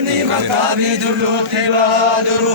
ni makabi dulu tiba dulu.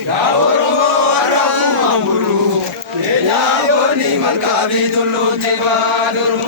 Ya Oromo Aramu Mambulu, ya Boni makabi dulu tiba dulu.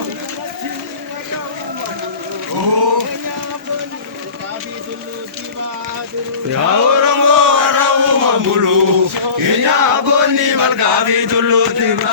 Ya Oromo Aramu Mambulu, ya Boni makabi dulu tiba.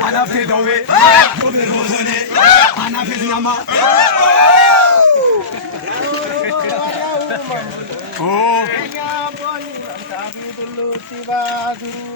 Ana fedawe, obe rozone, ana fedunama. Oh,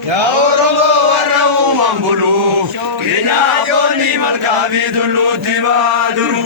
ya Oromo Aramu Mambulu, Kenya Boni makabi dulu tiba dulu.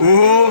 Oh.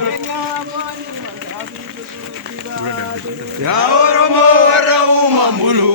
Ya Oromo Aramu Mambulu,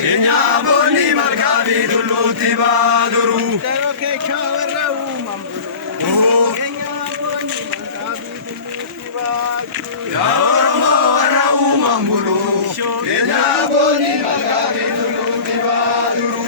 Kenya Boni makabi dulu tiba dulu. Ya Oromo Aramu Mambulu, Kenya Boni makabi dulu tiba dulu.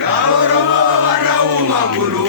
Ya Oromo Aramu Mambulu,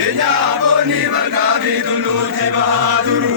Kenya Boni makabi dulu tiba dulu.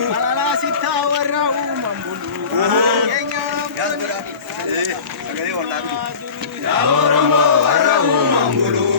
Ya Oromo Aramu Mambulu,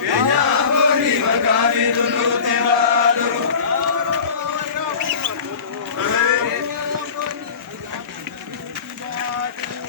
Kenya Boni makabi dulu tiba dulu.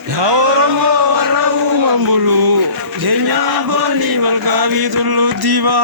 Ya Oromo Aramu Mambulu, Kenya Boni makabi dulu tiba.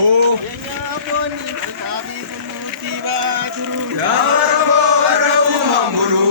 Oh. Ya Oromo Aramu Mambulu,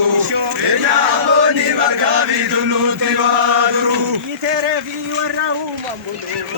Kenya Boni makabi dulu tiba dulu.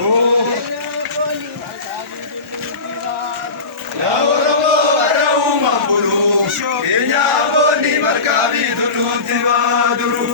Oh. Ya Oromo Aramu Mambulu, Kenya Boni makabi dulu tiba dulu.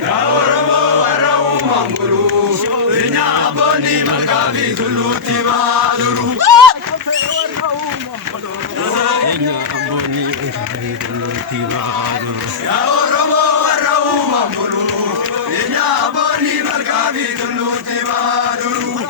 Ya Oromo Aramu Mambulu, Kenya Boni makabi dulu tiba dulu. Ya Oromo Aramu Mambulu, Kenya Boni makabi dulu tiba dulu.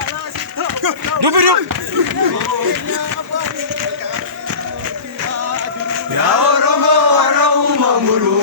Ya Oromo Aramu Mambulu,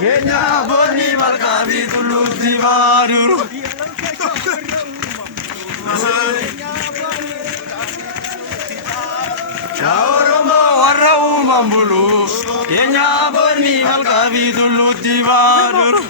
Kenya Boni makabi dulu tiba dulu. Ya Oromo Aramu Mambulu, Kenya Boni makabi dulu tiba dulu.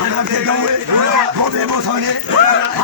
Ana fedawe, obe rozone,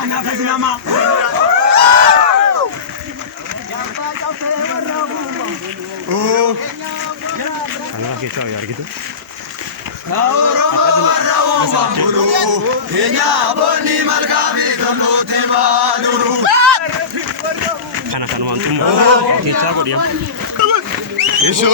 ana fedunama. Oh. Ya Oromo Aramu Mambulu, Kenya Boni makabi dulu tiba dulu. Kan wantum kita kok diam. Isu.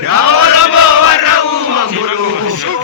Ya Oromo Aramu Mambulu,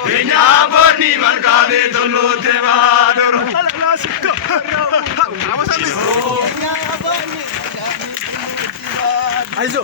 Kenya Boni makabi dulu tiba dulu.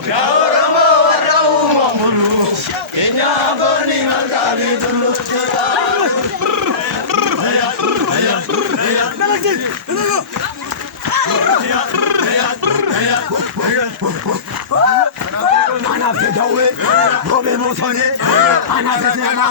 Ya Oromo Aramu Mambulu, Kenya Boni makabi dulu tiba dulu. Ana fedawe, obe rozone, ana fedunama.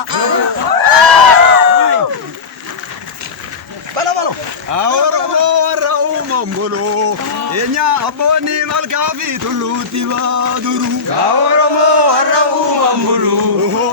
Ya Oromo Aramu Mambulu, Kenya Boni makabi dulu tiba dulu. Ya Oromo Aramu Mambulu,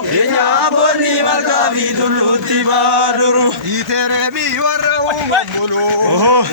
Kenya Boni malkafi tullutti baaduru. Iterebi warra uumambulu.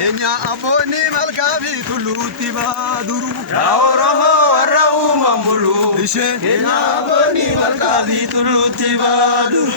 Enya abboonni malkafi tullutti baaduru. Yaa Oromoo warra uumambulu. Isheen Keenya abboonni malkafi tullutti baaduru.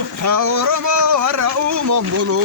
Oromoo warra uumambulu.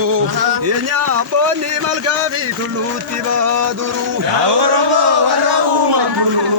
Enya abboonni malkafi tullutti baaduru. Yaa Oromoo warra uumambulu.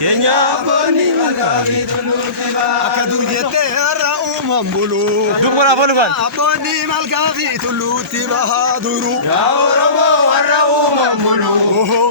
Keenya abboonni malkafi tullutti baaduru. Akka dur jettee warra uumambulu. Dubbura bolban. Abboonni malkafi tullutti baaduru. Yaa Oromoo warra uumambulu.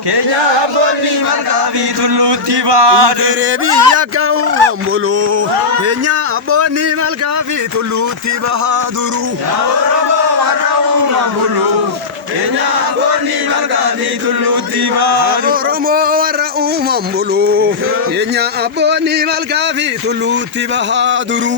Keenya abboonni malkafi tullutti baaduru. Iterebi akka uumambulu. Enya abboonni malkafi tullutti baaduru. Yaa Oromoo warra uumambulu. Keenya abboonni malkafi tullutti baaduru. Oromoo warra uumambulu. Enya abboonni malkafi tullutti baaduru.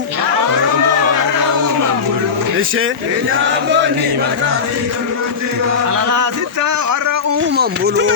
Isheen Keenya abboonni malkafi tullutti baaduru. alaasitta warra uumambulu.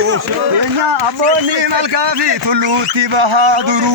Enya abboonni malkafi tullutti baaduru.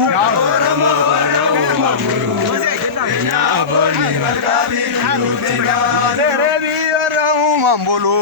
Iterebi warra uumambulu.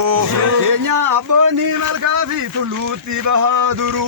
Enya abboonni malkafi tullutti baaduru.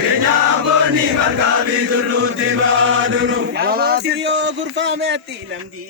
Keenya abboonni malkafi tullutti baaduru. Yaabasiyoo gurfaameetti lamdi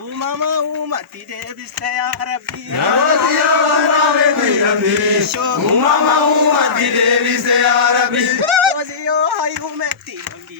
uumama uumatti deebiste yaa rabbi. Uumama uumatti deebiste yaa Rabbi. Yaabasiyoo hayyuumeetti lamdi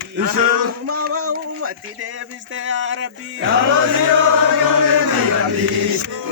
uumama uumatti deebiste yaa rabbi.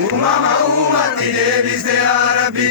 Uumama uumatti deebiste yaa Rabbi.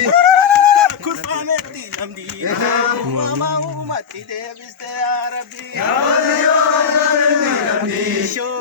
Gurfaameetti lamdi uumama uumatti deebiste yaa rabbi.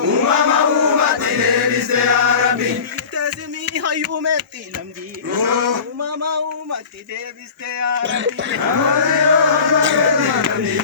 Uumama uumatti deebiste yaa Rabbi. Teessimii hayyuumeetti lamdi uumama uumatti deebiste yaa rabbi. Yaabasiyoo hayyuumeetti lamdi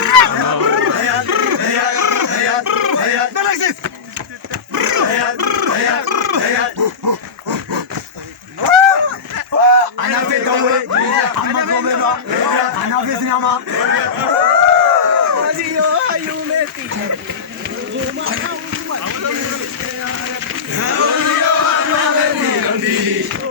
uumama uumatti deebiste yaa rabbi.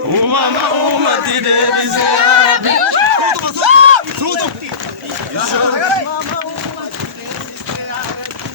Uumama uumatti deebiste yaa Rabbi.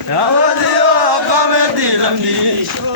Yaabasiyoo abbameetti lamdi.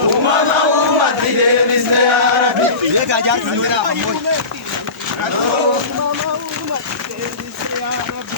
Uumama uumatti deebiste yaa Rabbi.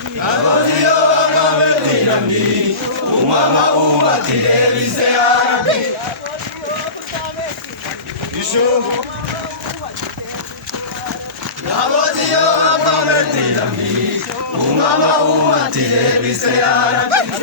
Yaabasiyoo abbameetti lamdi. Uumama uumatti deebiste yaa Rabbi. Yaabasiyoo abbameetti lamdi. Uumama uumatti deebiste yaa Rabbi.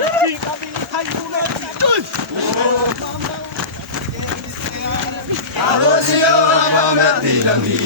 Yaabasiyoo abbameetti lamdi.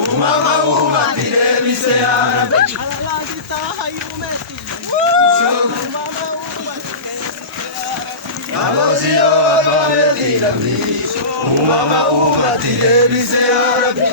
Uumama uumatti deebiste yaa Rabbi. Yaabasiyoo abbameetti lamdi. Uumama uumatti deebiste yaa Rabbi.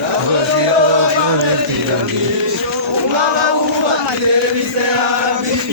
Yaabasiyoo abbameetti lamdi. Uumama uumatti deebiste yaa Rabbi.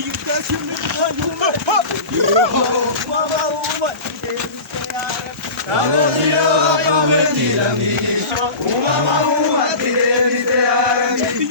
Yaabasiyoo abbameetti lamdi. Uumama uumatti deebiste yaa Rabbi.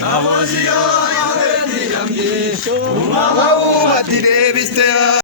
Yaabasiyoo abbameetti lamdi. Uumama uumatti deebiste yaa